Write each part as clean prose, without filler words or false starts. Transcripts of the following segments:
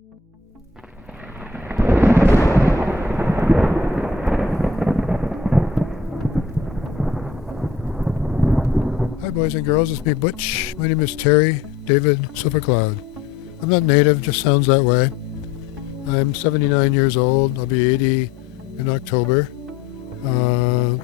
Hi boys and girls, it's me Butch. My name is Terry David Silvercloud. I'm not native, just sounds that way. I'm 79 years old. I'll be 80 in October.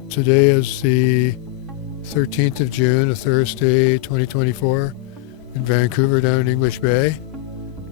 Today is the 13th of June, a Thursday, 2024, in Vancouver down in English Bay.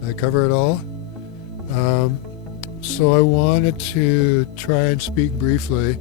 Did I cover it all? So I wanted to try and speak briefly.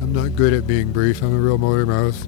I'm not good at being brief. I'm a real motor mouth.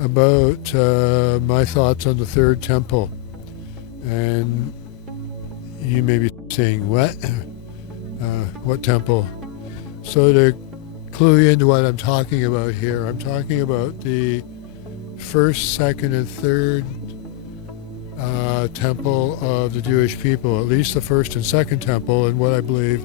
About my thoughts on the third temple. And you may be saying, what? What temple? So to clue you into what I'm talking about here, I'm talking about the first, second, and third temple of the Jewish people. At least the first and second temple, and what I believe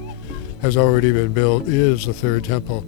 has already been built is the third temple.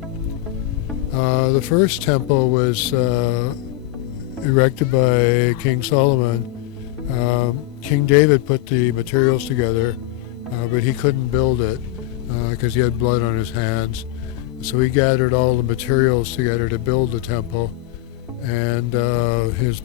The first temple was erected by King Solomon. King David put the materials together, but he couldn't build it because he had blood on his hands. So he gathered all the materials together to build the temple, and his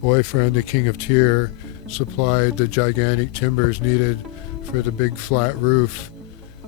boyfriend, the king of Tyre, supplied the gigantic timbers needed for the big flat roof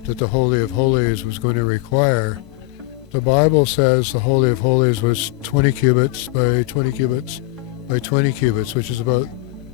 that the Holy of Holies was going to require. The Bible says the Holy of Holies was 20 cubits by 20 cubits by 20 cubits, which is about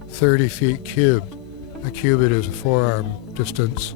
30 feet cubed. A cubit is a forearm distance,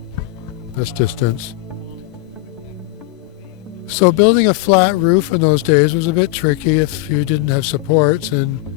this distance. So building a flat roof in those days was a bit tricky if you didn't have supports, and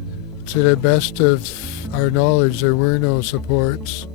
to the best of our knowledge, there were no supports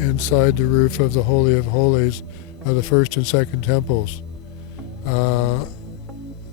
inside the roof of the Holy of Holies of the first and second temples.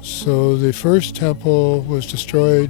So the first temple was destroyed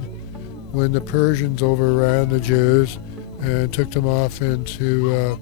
when the Persians overran the Jews and took them off into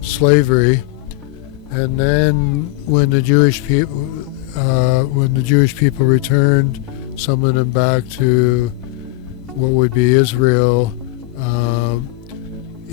slavery. And then when the Jewish people returned, summoned them back to what would be Israel,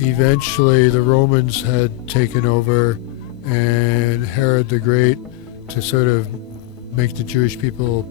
eventually the Romans had taken over, and Herod the Great, to sort of make the Jewish people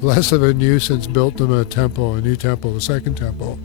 less of a nuisance, built them a temple, a new temple, the second temple.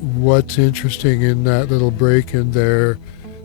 What's interesting in that little break in there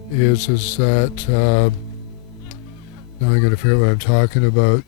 is that now I'm going to figure out what I'm talking about.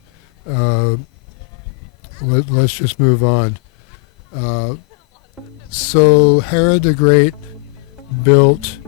Let's just move on. So Herod the Great built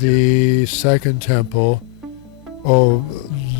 the second temple. Oh,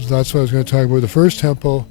that's what I was going to talk about. The first temple,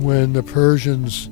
when the Persians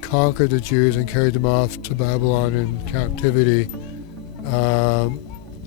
conquered the Jews and carried them off to Babylon in captivity,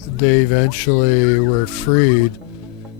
they eventually were freed,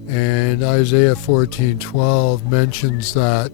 and Isaiah 14:12 mentions that,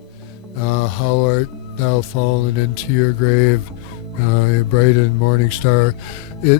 how art thou fallen into your grave, bright and morning star. The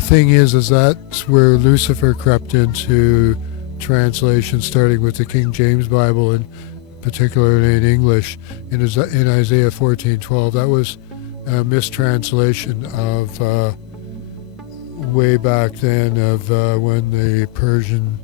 thing is that's where Lucifer crept into translation, starting with the King James Bible, and particularly in English, in Isaiah 14:12. That was a mistranslation of way back then of when the Persian...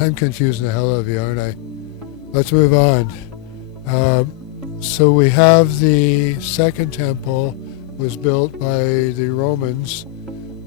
I'm confusing the hell out of you, aren't I? Let's move on. So we have the second temple was built by the Romans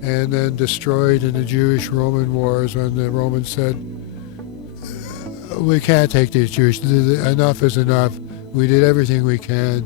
and then destroyed in the Jewish-Roman wars when the Romans said, we can't take these Jews, enough is enough, we did everything we can,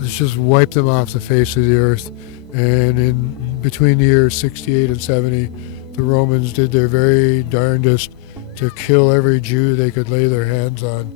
let's just wipe them off the face of the earth. And in between the years 68 and 70, the Romans did their very darndest to kill every Jew they could lay their hands on,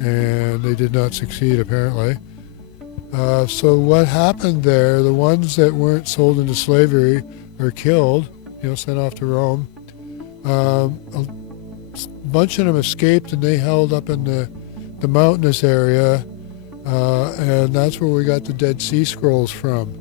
and they did not succeed apparently. So what happened there, the ones that weren't sold into slavery or killed, sent off to Rome, a bunch of them escaped, and they held up in the mountainous area, and that's where we got the Dead Sea Scrolls from.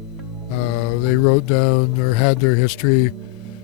They wrote down, or had their history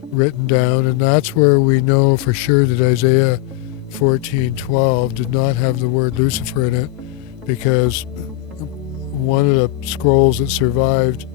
written down, and that's where we know for sure that Isaiah 14:12 did not have the word Lucifer in it, because one of the scrolls that survived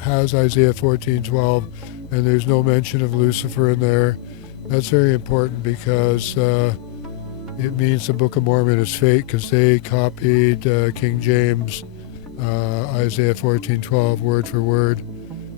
has Isaiah 14:12, and there's no mention of Lucifer in there. That's very important because it means the Book of Mormon is fake, because they copied King James Isaiah 14:12 word for word,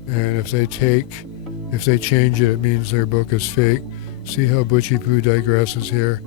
and if they change it, it means their book is fake. See how Butchie Poo digresses here.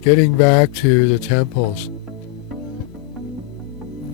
Getting back to the temples.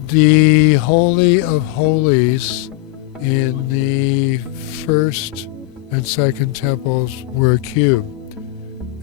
The Holy of Holies in the first and second temples were a cube,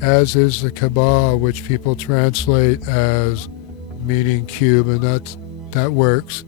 as is the Kaba, which people translate as meaning cube, and that works.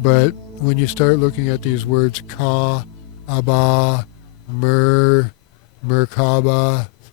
But when you start looking at these words, Ka, Abba, MERKABA,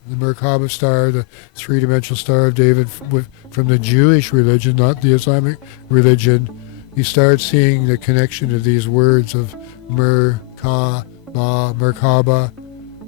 the MERKABA star, the three-dimensional Star of David from the Jewish religion, not the Islamic religion, you start seeing the connection of these words of MERKABA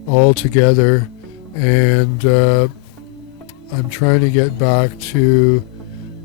all together. And I'm trying to get back to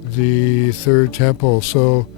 the third temple. So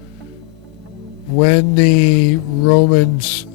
when the Romans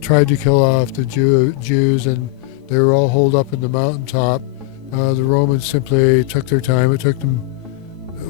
tried to kill off the Jews, and they were all holed up in the mountaintop, the Romans simply took their time. It took them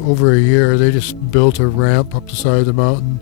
over a year. They just built a ramp up the side of the mountain,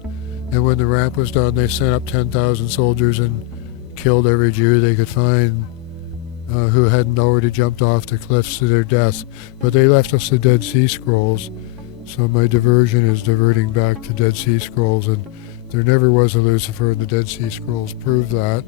and when the ramp was done, they sent up 10,000 soldiers and killed every Jew they could find who hadn't already jumped off the cliffs to their death. But they left us the Dead Sea Scrolls, so my diversion is diverting back to Dead Sea Scrolls, and there never was a Lucifer, and the Dead Sea Scrolls prove that.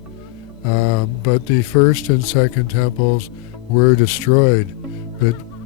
But the first and second temples were destroyed,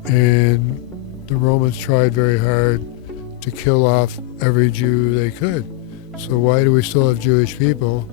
and the Romans tried very hard to kill off every Jew they could. So why do we still have Jewish people?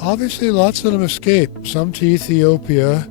Obviously, lots of them escaped, some to Ethiopia,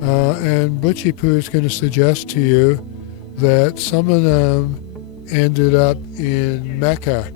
and Butchie Poo is going to suggest to you that some of them ended up in Mecca,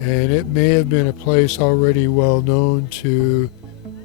and it may have been a place already well known to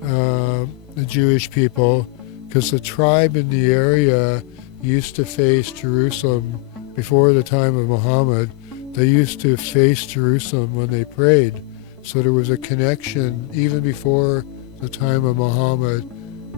the Jewish people, because the tribe in the area used to face Jerusalem before the time of Muhammad. They used to face Jerusalem when they prayed. So there was a connection even before the time of Muhammad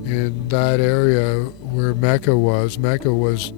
in that area where Mecca was. Mecca was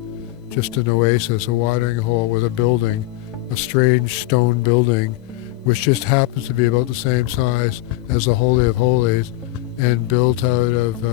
just an oasis, a watering hole with a building, a strange stone building, which just happens to be about the same size as the Holy of Holies and built out of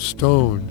stone.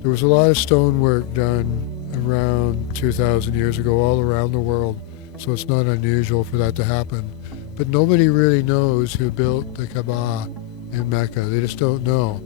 There was a lot of stonework done around 2,000 years ago all around the world, so it's not unusual for that to happen. But nobody really knows who built the Kaba in Mecca. They just don't know,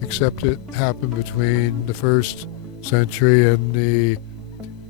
except it happened between the 1st century and the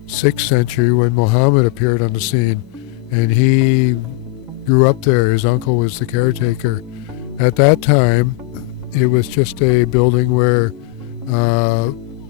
6th century when Muhammad appeared on the scene, and he grew up there. His uncle was the caretaker. At that time, it was just a building where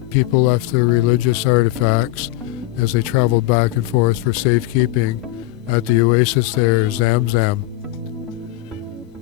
people left their religious artifacts as they traveled back and forth for safekeeping at the oasis there, Zamzam.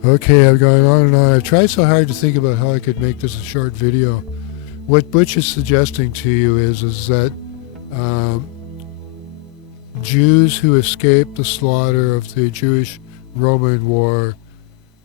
Okay, I've gone on and on. I've tried so hard to think about how I could make this a short video. What Butch is suggesting to you is that Jews who escaped the slaughter of the Jewish-Roman war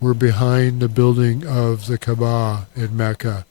were behind the building of the Kaba in Mecca.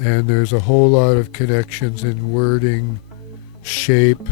And there's a whole lot of connections in wording, shape,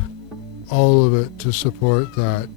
all of it to support that.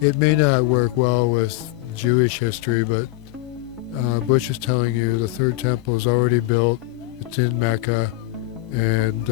It may not work well with Jewish history, but Butch is telling you the third temple is already built. It's in Mecca, and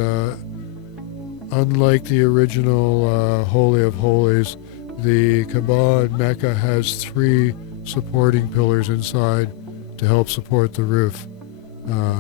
unlike the original Holy of Holies, the Kaba in Mecca has 3 supporting pillars inside to help support the roof,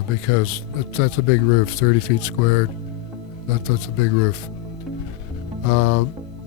because that's a big roof, 30 feet squared. That's a big roof.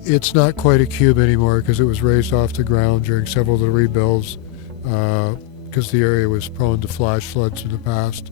It's not quite a cube anymore because it was raised off the ground during several of the rebuilds, because the area was prone to flash floods in the past.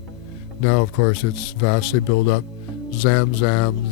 Now, of course, it's vastly built up. Zamzam,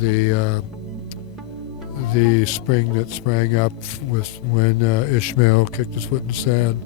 the spring that sprang up was when Ishmael kicked his foot in the sand.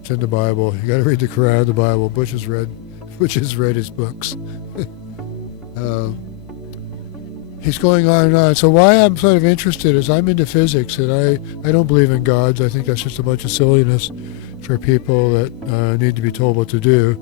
It's in the Bible. You got to read the Quran, the Bible. Butch has read his books. he's going on and on. So why I'm sort of interested is I'm into physics, and I don't believe in gods. I think that's just a bunch of silliness for people that need to be told what to do.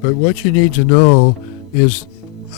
But what you need to know is,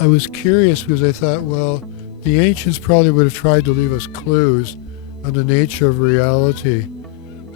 I was curious because I thought, well, the ancients probably would have tried to leave us clues on the nature of reality.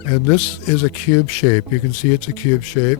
And this is a cube shape. You can see it's a cube shape.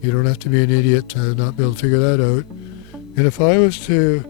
You don't have to be an idiot to not be able to figure that out. And if I was to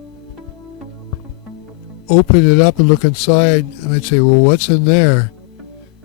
open it up and look inside, I might say, well, what's in there?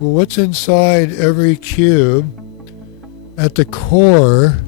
Well, what's inside every cube? At the core,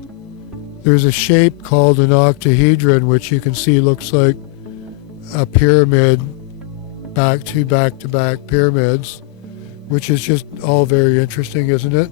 there's a shape called an octahedron, which you can see looks like a pyramid, back-to-back pyramids, which is just all very interesting, isn't it?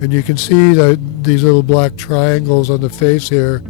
And you can see that these little black triangles on the face here.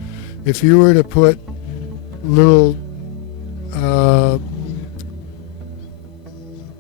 If you were to put little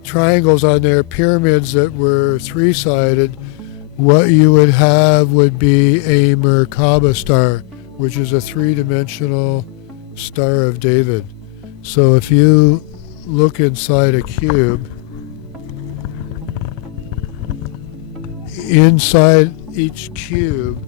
triangles on there, pyramids that were three-sided, what you would have would be a MERKABA star, which is a three-dimensional Star of David. So if you look inside a cube, inside each cube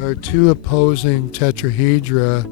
are two opposing tetrahedra,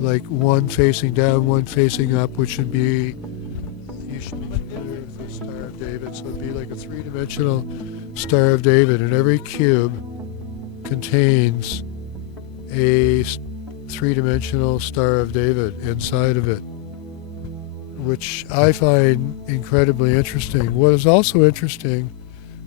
like one facing down, one facing up, which should be, you should be familiar with the Star of David, so it'd be like a three-dimensional Star of David, and every cube contains a three-dimensional Star of David inside of it, which I find incredibly interesting. What is also interesting,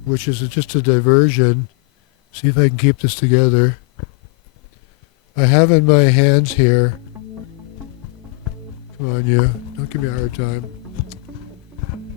which is just a diversion, see if I can keep this together. I have in my hands here, come on you, don't give me a hard time.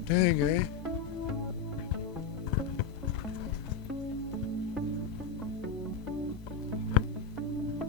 Dang, eh?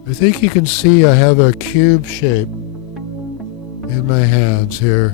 I think you can see I have a cube shape in my hands here.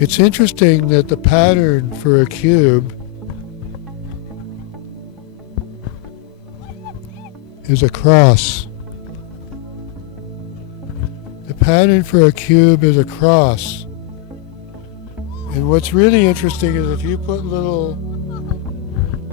It's interesting that the pattern for a cube is a cross. The pattern for a cube is a cross. And what's really interesting is if you put little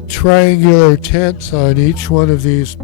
triangular tents on each one of these,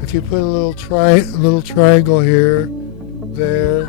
if you put a little triangle here, there,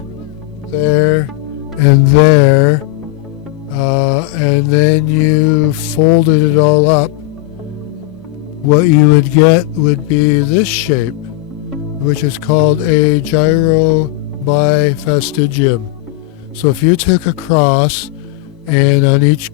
and there, and then you folded it all up, what you would get would be this shape, which is called a GYROBIFASTIGIUM. So if you took a cross and on each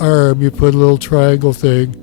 arm you put a little triangle thing,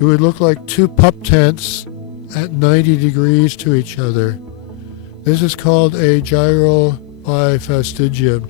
it would look like two pup tents at 90 degrees to each other. This is called a GYROBIFASTIGIUM.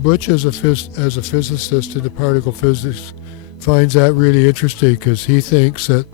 Butch, as a physicist into particle physics, finds that really interesting because he thinks that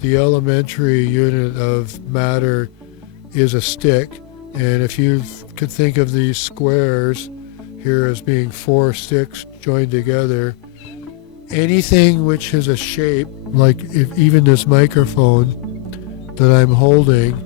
the elementary unit of matter is a stick, and if you could think of these squares here as being four sticks joined together, anything which has a shape, like even this microphone that I'm holding,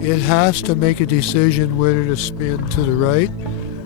it has to make a decision whether to spin to the right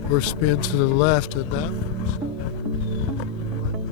or spin to the left, and that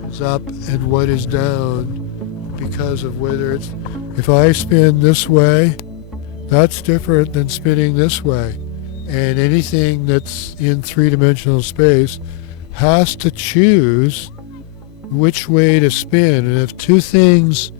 is up and what is down because of whether it's, if I spin this way, that's different than spinning this way. And anything that's in three-dimensional space has to choose which way to spin. And if two things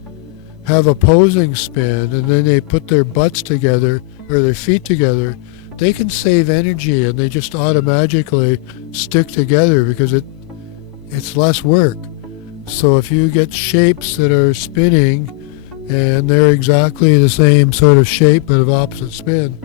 have opposing spin and then they put their butts together or their feet together, they can save energy and they just automatically stick together because it's less work. So if you get shapes that are spinning and they're exactly the same sort of shape but of opposite spin,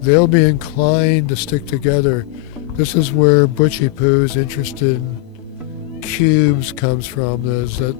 they'll be inclined to stick together. This is where Butchie Poo's interest in cubes comes from, is that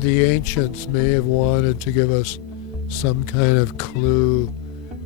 the ancients may have wanted to give us some kind of clue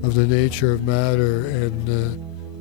of the nature of matter, and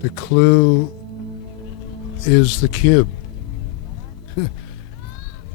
the clue is the cube.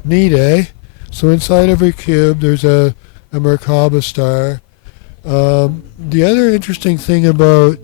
Neat, eh? So inside every cube there's a MERKABA star. The other interesting thing about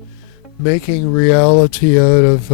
making reality out of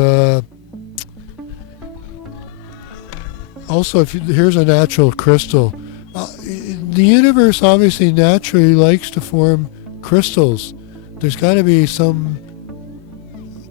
Also, here's a natural crystal. The universe obviously naturally likes to form crystals. There's got to be some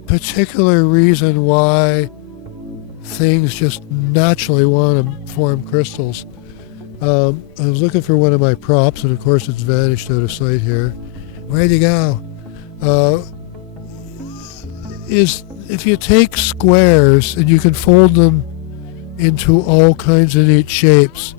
particular reason why things just naturally want to form crystals. I was looking for one of my props, and of course it's vanished out of sight here. Where'd you go? Is if you take squares and you can fold them into all kinds of neat shapes,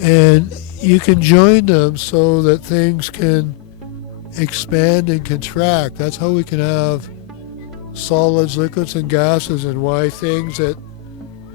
and you can join them so that things can expand and contract. That's how we can have solids, liquids, and gases, and why things that,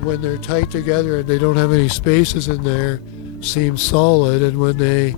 when they're tight together and they don't have any spaces in there, seem solid, and when they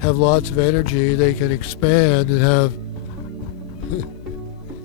have lots of energy, they can expand and have...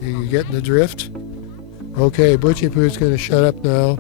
You getting the drift? Okay, Butchie Poo's going to shut up now.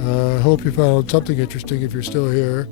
I hope you found something interesting if you're still here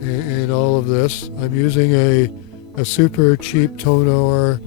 in all of this. I'm using a super cheap Tonor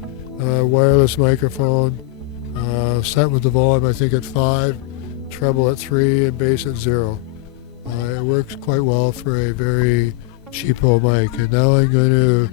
wireless microphone, set with the volume I think at 5, treble at 3, and bass at 0. It works quite well for a very cheapo mic. And now I'm going to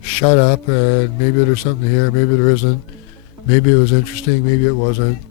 shut up, and maybe there's something here, maybe there isn't. Maybe it was interesting, maybe it wasn't.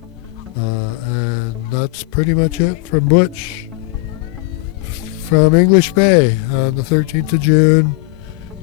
And that's pretty much it from Butch from English Bay on the 13th of June,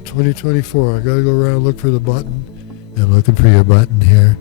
2024. I gotta go around and look for the button. I'm looking for your button here.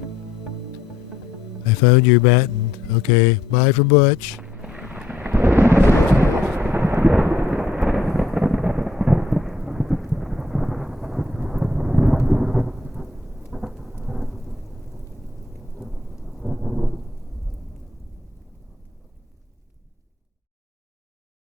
I found your button. Okay, bye from Butch.